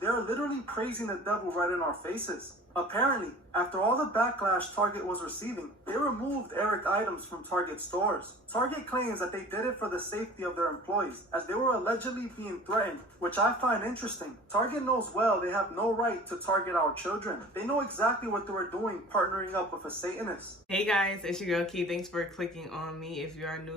They are literally praising the devil right in our faces. Apparently, after all the backlash Target was receiving, they removed Eric items from Target stores. Target claims that they did it for the safety of their employees, as they were allegedly being threatened, which I find interesting. Target knows well they have no right to target our children. They know exactly what they were doing partnering up with a Satanist. Hey guys, it's your girl Key. Thanks for clicking on me. If you are new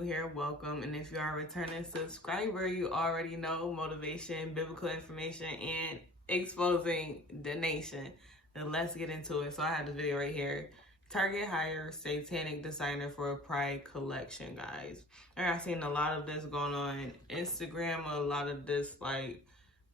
here, welcome. And if you are a returning subscriber, you already know motivation, biblical information, and exposing the nation. Then let's get into it. So I have the video right here. Target hires satanic designer for a pride collection, guys. I've seen a lot of this going on Instagram, a lot of this like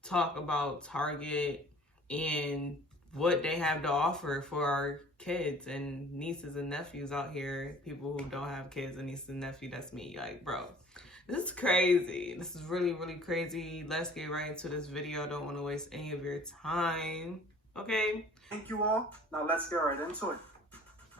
talk about Target and what they have to offer for our kids and nieces and nephews out here. People who don't have kids and nieces and nephews, that's me. Like, bro, this is crazy. This is really, really crazy. Let's get right into this video. I don't want to waste any of your time. Okay? Thank you all. Now let's get right into it.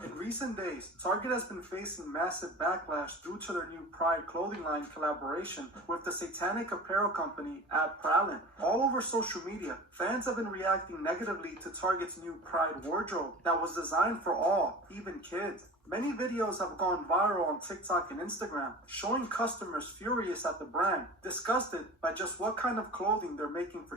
In recent days, Target has been facing massive backlash due to their new Pride clothing line collaboration with the satanic apparel company Pralin. All over social media, fans have been reacting negatively to Target's new Pride wardrobe that was designed for all, even kids. Many videos have gone viral on TikTok and Instagram, showing customers furious at the brand, disgusted by just what kind of clothing they're making for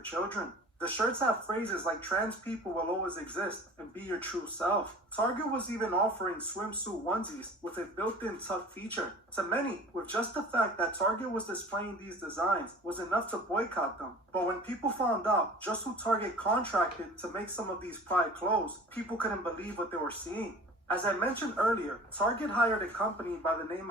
children. The shirts have phrases like trans people will always exist and be your true self. Target was even offering swimsuit onesies with a built-in tuck feature. To many, with just the fact that Target was displaying these designs was enough to boycott them. But when people found out just who Target contracted to make some of these Pride clothes, people couldn't believe what they were seeing. As I mentioned earlier, Target hired a company by the name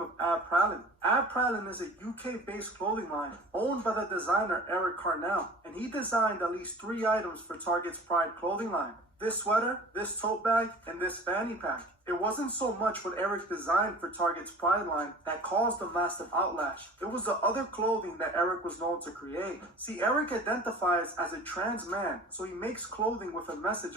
of Pralin. Pralin is a UK-based clothing line owned by the designer Eric Carnell, and he designed at least 3 items for Target's Pride clothing line. This sweater, this tote bag, and this fanny pack. It wasn't so much what Eric designed for Target's Pride line that caused a massive outlash. It was the other clothing that Eric was known to create. See, Eric identifies as a trans man, so he makes clothing with a message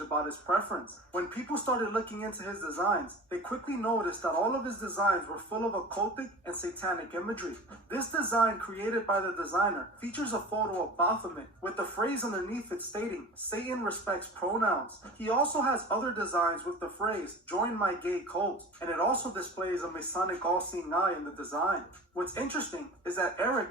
about his preference. When people started looking into his designs, they quickly noticed that all of his designs were full of occultic and satanic imagery. This design, created by the designer, features a photo of Baphomet with the phrase underneath it stating, "Satan respects pronouns." He also has other designs with the phrase, "Join my gay cult," and it also displays a Masonic all-seeing eye in the design. What's interesting is that Eric,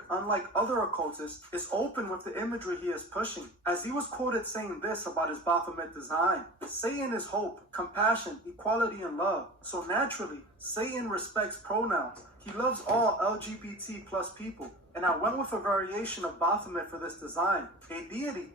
unlike other occultists, is open with the imagery he is pushing, as he was quoted saying this about his Baphomet design: "Satan is hope, compassion, equality, and love. So naturally, Satan respects pronouns. He loves all LGBT plus people." And I went with a variation of Baphomet for this design, a deity.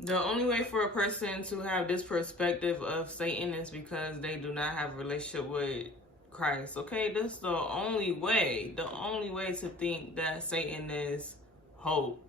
The only way for a person to have this perspective of Satan is because they do not have a relationship with Christ. Okay, this is the only way. The only way to think that Satan is hope,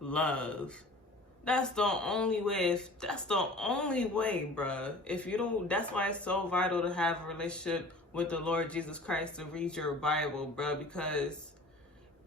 love. That's the only way. That's the only way, bruh. If you don't, that's why it's so vital to have a relationship with the Lord Jesus Christ, to read your Bible, bruh, because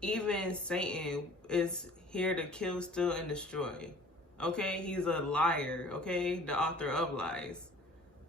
even Satan is here to kill, steal, and destroy. Okay, he's a liar, okay? The author of lies.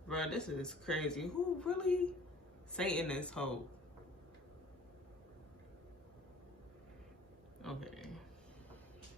Bro, this is crazy. Who really? Satan is hope. Okay.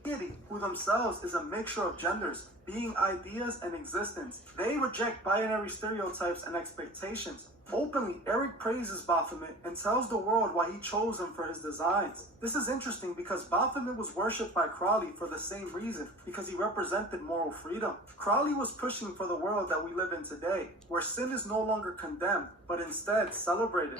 Deity, who themselves is a mixture of genders, being, ideas, and existence. They reject binary stereotypes and expectations. Openly, Eric praises Baphomet and tells the world why he chose him for his designs. This is interesting because Baphomet was worshipped by Crowley for the same reason, because he represented moral freedom. Crowley was pushing for the world that we live in today, where sin is no longer condemned, but instead celebrated.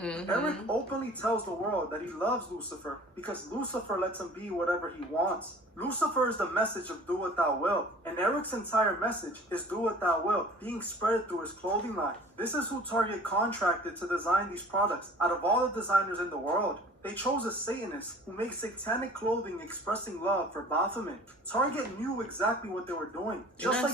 Eric openly tells the world that he loves Lucifer because Lucifer lets him be whatever he wants. Lucifer is the message of do what thou wilt, and Eric's entire message is do what thou wilt, being spread through his clothing line. This is who Target contracted to design these products out of all the designers in the world. They chose a Satanist who makes satanic clothing expressing love for Baphomet. Target knew exactly what they were doing, just like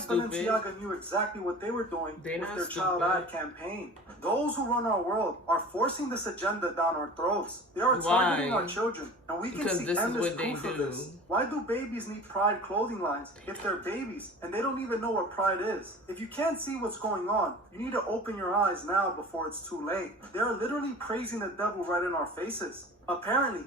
Balenciaga knew exactly what they were doing with their Child Ad campaign. Those who run our world are forcing this agenda down our throats. They are targeting our children, and we can see endless proof of this. Why do babies need Pride clothing lines if they're babies and they don't even know what Pride is? If you can't see what's going on, you need to open your eyes now before it's too late. They are literally praising the devil right in our faces. Apparently,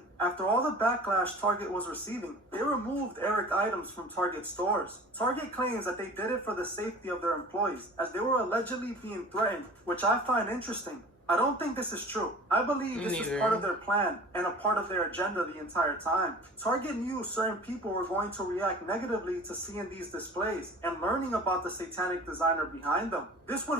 after all the backlash Target was receiving, they removed Eric items from Target stores. Target claims that they did it for the safety of their employees, as they were allegedly being threatened, which I find interesting. I don't think this is true. I believe this is part of their plan and a part of their agenda the entire time. Target knew certain people were going to react negatively to seeing these displays and learning about the satanic designer behind them. This would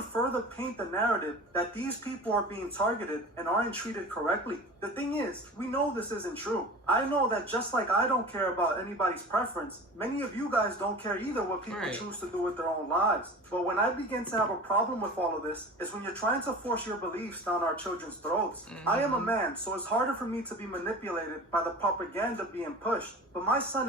further paint the narrative that these people are being targeted and aren't treated correctly. The thing is, we know this isn't true. I know that just like I don't care about anybody's preference, many of you guys don't care either what people choose to do with their own lives. But when I begin to have a problem with all of this is when you're trying to force your beliefs down our children's throats. I am a man, so it's harder for me to be manipulated by the propaganda being pushed. But my son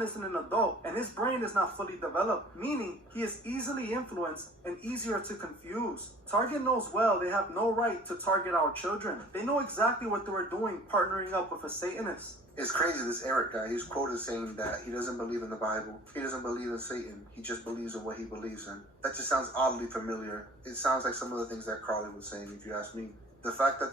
isn't an adult, and his brain is not fully developed, meaning he is easily influenced and easier to confuse. Target knows well they have no right to target our children. They know exactly what they were doing partnering up with a Satanist. It's crazy, this Eric guy, he's quoted saying that he doesn't believe in the Bible. He doesn't believe in Satan. He just believes in what he believes in. That just sounds oddly familiar. It sounds like some of the things that Carly was saying, if you ask me. The fact that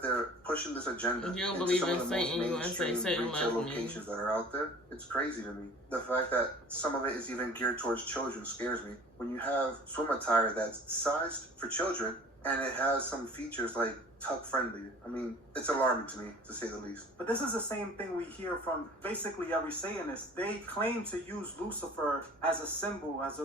they're pushing this agenda into some of the most mainstream retail locations that are out there, it's crazy to me. The fact that some of it is even geared towards children scares me. When you have swim attire that's sized for children and it has some features like tuck friendly, I mean, it's alarming to me, to say the least. But this is the same thing we hear from basically every Satanist. They claim to use Lucifer as a symbol, as a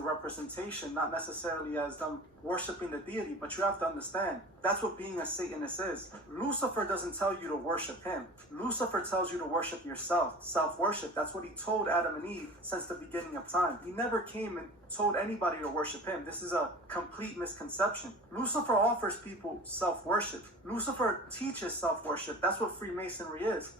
representation, not necessarily as them worshiping the deity. But you have to understand, that's what being a Satanist is. Lucifer doesn't tell you to worship him. Lucifer tells you to worship yourself, self-worship. That's what he told Adam and Eve since the beginning of time. He never came and told anybody to worship him. This is a complete misconception. Lucifer offers people self-worship. Lucifer teaches self-worship. That's what Freemasonry is.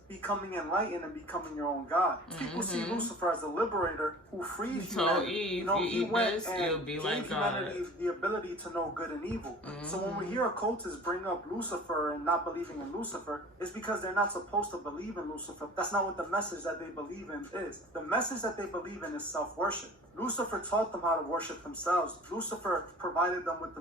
Becoming enlightened and becoming your own God. People see Lucifer as a liberator who freed humanity. He went and gave humanity the ability to know good and evil. So when we hear occultists bring up Lucifer and not believing in Lucifer, it's because they're not supposed to believe in Lucifer. That's not what the message that they believe in is. The message that they believe in is self-worship. Lucifer taught them how to worship themselves. Lucifer provided them with the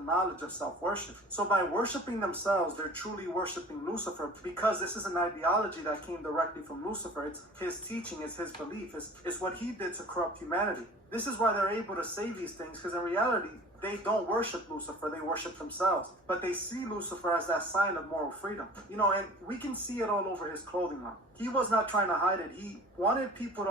knowledge of self-worship. So by worshiping themselves, they're truly worshiping Lucifer, because this is an ideology that came directly from Lucifer. It's his teaching, it's his belief, it's what he did to corrupt humanity. This is why they're able to say these things, because in reality, they don't worship Lucifer, they worship themselves. But they see Lucifer as that sign of moral freedom. And we can see it all over his clothing line. He was not trying to hide it. He wanted people to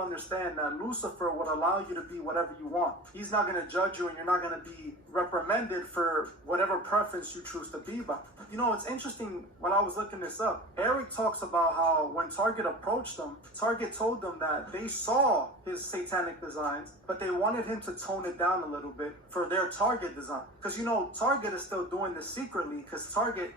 understand that Lucifer would allow you to be whatever you want. He's not going to judge you, and you're not going to be reprimanded for whatever preference you choose to be by. It's interesting, when I was looking this up, Eric talks about how when Target approached them, Target told them that they saw his satanic designs, but they wanted him to tone it down a little bit for their Target design. Because, Target is still doing this secretly, because Target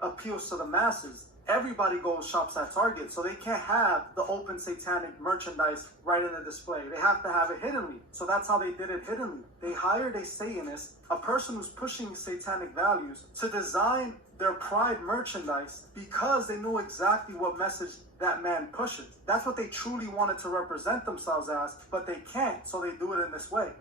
appeals to the masses. Everybody shops at Target, so they can't have the open satanic merchandise right in the display. They have to have it hiddenly. So that's how they did it hiddenly. They hired a Satanist, a person who's pushing satanic values, to design their Pride merchandise, because they knew exactly what message that man pushes. That's what they truly wanted to represent themselves as, but they can't, so they do it in this way.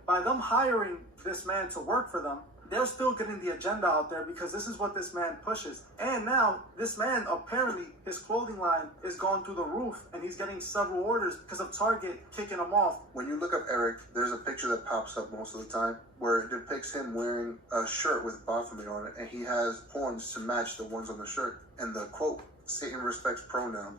By them hiring this man to work for them, they're still getting the agenda out there, because this is what this man pushes. And now, this man, apparently, his clothing line is going through the roof, and he's getting several orders because of Target kicking him off. When you look up Eric, there's a picture that pops up most of the time where it depicts him wearing a shirt with Baphomet on it, and he has horns to match the ones on the shirt. And the quote, "Satan respects pronoun,"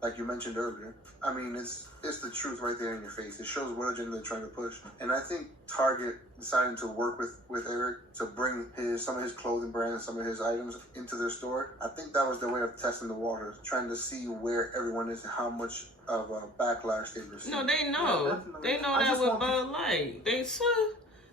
like you mentioned earlier. I mean, it's the truth right there in your face. It shows what agenda they're trying to push. And I think Target deciding to work with Eric to bring some of his clothing brand and some of his items into their store, I think that was their way of testing the waters, trying to see where everyone is and how much of a backlash they've received. No, they know. Yeah, they know that with Bud Light.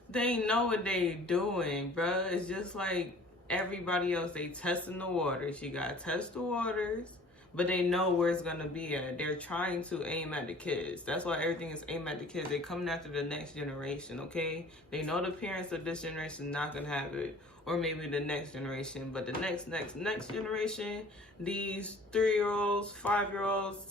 They know what they doing, bro. It's just like everybody else. They testing the waters. You gotta test the waters. But they know where it's going to be at. They're trying to aim at the kids. That's why everything is aimed at the kids. They're coming after the next generation, okay? They know the parents of this generation are not going to have it. Or maybe the next generation. But the next generation, these 3-year-olds, 5-year-olds,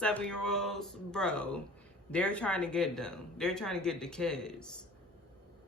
7-year-olds, bro, they're trying to get them. They're trying to get the kids.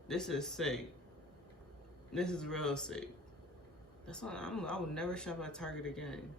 This is sick. This is real sick. That's why I would never shop at Target again.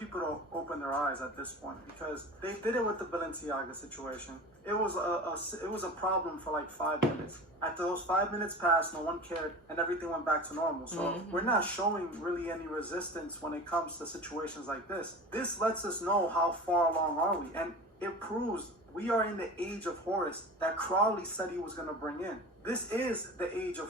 people to open their eyes at this point, because they did it with the Balenciaga situation. It was a problem for like 5 minutes. After those 5 minutes passed, no one cared, and everything went back to normal. So we're not showing really any resistance when it comes to situations like this. This lets us know how far along are we, and it proves we are in the age of Horus that Crowley said he was going to bring in. This is the age of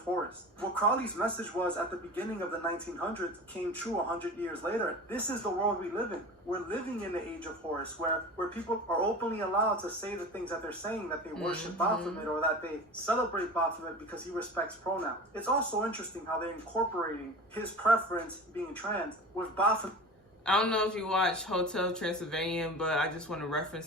Horus. What Crowley's message was at the beginning of the 1900s came true 100 years later. This is the world we live in. We're living in the age of Horus, where people are openly allowed to say the things that they're saying, that they worship Baphomet or that they celebrate Baphomet because he respects pronouns. It's also interesting how they're incorporating his preference, being trans, with Baphomet. I don't know if you watch Hotel Transylvania, but I just want to reference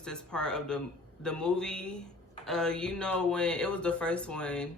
this part of the movie. You know, when it was the first one,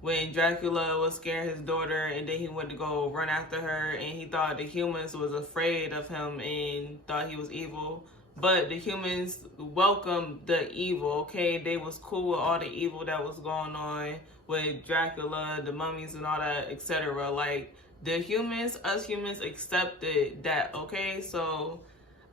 when Dracula was scaring his daughter and then he went to go run after her, and he thought the humans was afraid of him and thought he was evil. But the humans welcomed the evil, okay? They was cool with all the evil that was going on with Dracula, the mummies and all that, etc. Like, the humans, us humans, accepted that, okay? So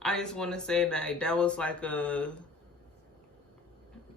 I just want to say that was like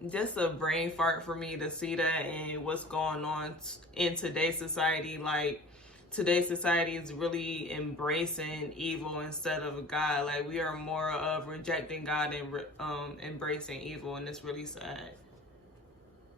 just a brain fart for me to see that and what's going on in today's society. Like, today's society is really embracing evil instead of God. Like, we are more of rejecting God and embracing evil, and it's really sad.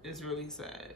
It's really sad.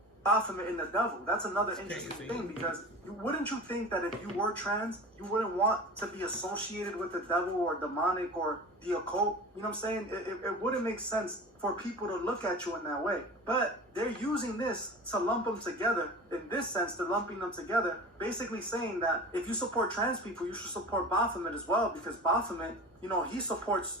Baphomet in the devil. That's another interesting thing, because wouldn't you think that if you were trans, you wouldn't want to be associated with the devil or demonic or the occult? You know what I'm saying? It wouldn't make sense for people to look at you in that way. But they're using this to lump them together. In this sense, they're lumping them together, basically saying that if you support trans people, you should support Baphomet as well, because Baphomet, you know, he supports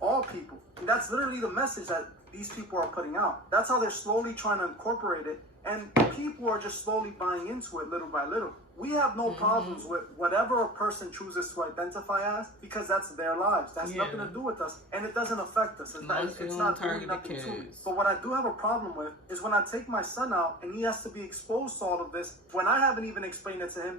all people. And that's literally the message that these people are putting out. That's how they're slowly trying to incorporate it. And people are just slowly buying into it little by little. We have no problems with whatever a person chooses to identify as, because that's their lives. That's nothing to do with us, and it doesn't affect us. It's not doing nothing to me. But what I do have a problem with is when I take my son out and he has to be exposed to all of this when I haven't even explained it to him,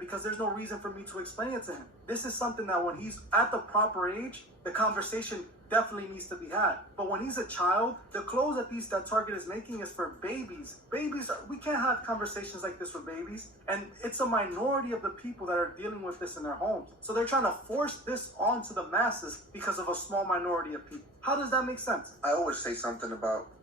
because there's no reason for me to explain it to him. This is something that when he's at the proper age, the conversation definitely needs to be had. But when he's a child, the clothes that Target is making is for babies. Babies, we can't have conversations like this with babies. And it's a minority of the people that are dealing with this in their homes. So they're trying to force this onto the masses because of a small minority of people. How does that make sense? I always say something about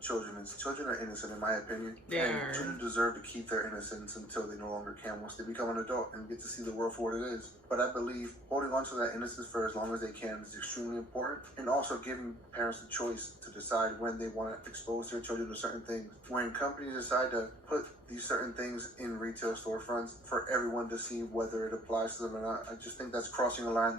children. Children are innocent, in my opinion. And children deserve to keep their innocence until they no longer can, once they become an adult and get to see the world for what it is. But I believe holding on to that innocence for as long as they can is extremely important. And also giving parents the choice to decide when they want to expose their children to certain things. When companies decide to put these certain things in retail storefronts for everyone to see whether it applies to them or not, I just think that's crossing a line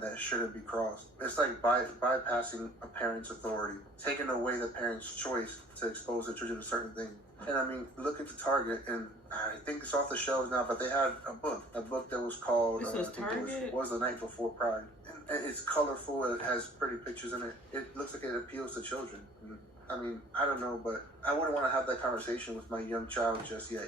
that shouldn't be crossed. It's like bypassing a parent's authority, taking away the parent's choice to expose their children to certain things. And I mean, look into Target, and I think it's off the shelves now, but they had a book that was called, I think it was The Night Before Pride. And it's colorful, it has pretty pictures in it. It looks like it appeals to children. And I mean, I don't know, but I wouldn't want to have that conversation with my young child just yet,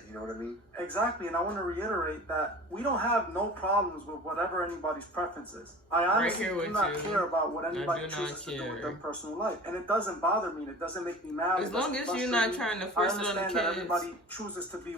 you know what I mean? Exactly, and I want to reiterate that we don't have no problems with whatever anybody's preference is. I honestly do not care about what anybody chooses to do with their personal life, and it doesn't bother me, and it doesn't make me mad. As long as you're not trying to force it on the kids. That everybody chooses to be.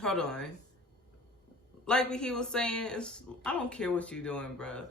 Hold on. Like what he was saying, I don't care what you're doing, bro.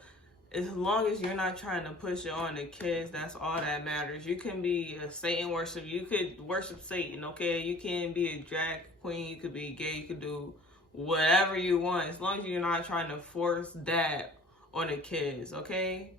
As long as you're not trying to push it on the kids, that's all that matters. You can be a Satan worshiper. You could worship Satan, okay? You can be a drag queen. You could be gay. You could do whatever you want. As long as you're not trying to force that on the kids, okay?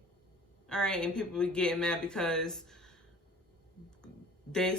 All right, and people be getting mad because they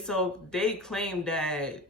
claim that,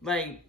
like,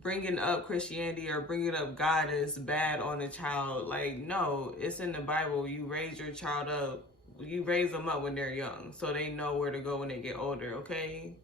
bringing up Christianity or bringing up God is bad on a child. Like, no, it's in the Bible. You raise your child up. You raise them up when they're young so they know where to go when they get older, okay?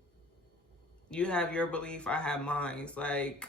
You have your belief, I have mine. It's like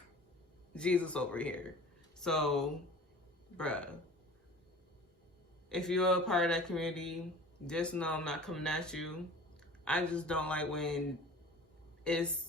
Jesus over here. So, bruh, if you're a part of that community, just know I'm not coming at you. I just don't like when it's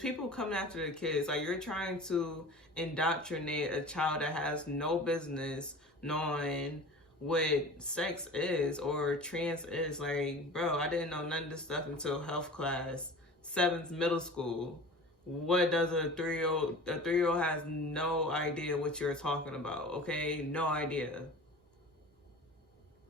people coming after the kids. Like, you're trying to indoctrinate a child that has no business knowing what sex is or trans is. Like, bro, I didn't know none of this stuff until health class, 7th middle school. What does a 3-year-old? A 3-year-old has no idea what you're talking about, okay? No idea.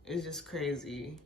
It's just crazy.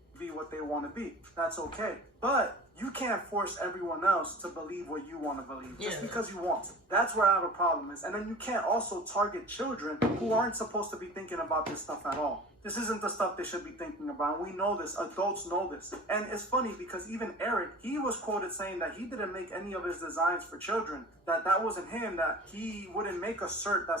Be what they want to be. That's okay. But you can't force everyone else to believe what you want to believe just because you want to. That's where I have a problem is. And then you can't also target children who aren't supposed to be thinking about this stuff at all. This isn't the stuff they should be thinking about. We know this. Adults know this. And it's funny because even Eric, he was quoted saying that he didn't make any of his designs for children. That wasn't him, that he wouldn't make a shirt that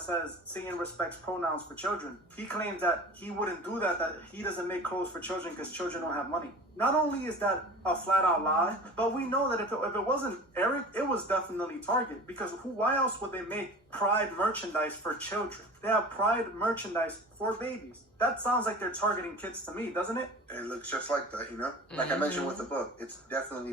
says Satan respects pronouns for children. He claims that he wouldn't do that he doesn't make clothes for children because children don't have money. Not only is that a flat out lie, but we know that if it wasn't Eric, it was definitely Target. Because why else would they make Pride merchandise for children? They have Pride merchandise for babies. That sounds like they're targeting kids to me, doesn't it? It looks just like that, you know? Like I mentioned with the book, it's definitely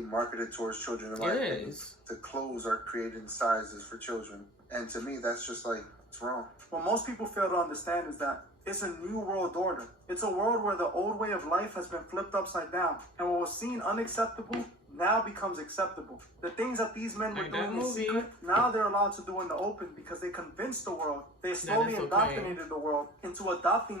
marketed towards children. In my opinion. The clothes are created in sizes for children. And to me, that's just like, it's wrong. What most people fail to understand is that it's a new world order. It's a world where the old way of life has been flipped upside down. And what was seen unacceptable now becomes acceptable. The things that these men were doing in secret, now they're allowed to do in the open because they convinced the world. They slowly indoctrinated the world into adopting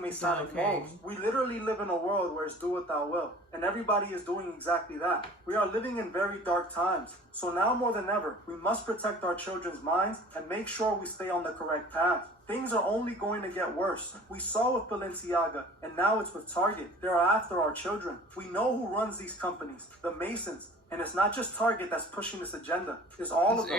Masonic molds. We literally live in a world where it's do what thou will. And everybody is doing exactly that. We are living in very dark times. So now more than ever, we must protect our children's minds and make sure we stay on the correct path. Things are only going to get worse. We saw with Balenciaga, and now it's with Target. They're after our children. We know who runs these companies, the Masons. And it's not just Target that's pushing this agenda. It's all of them.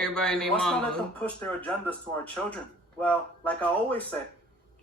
Everybody we must not let them push their agendas to our children. Well, like I always say.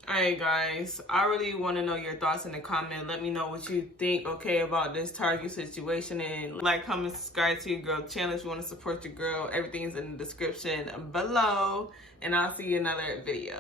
Alright guys, I really want to know your thoughts in the comment. Let me know what you think, okay, about this Target situation. And like, comment, subscribe to your girl channel if you want to support your girl. Everything's in the description below. And I'll see you in another video.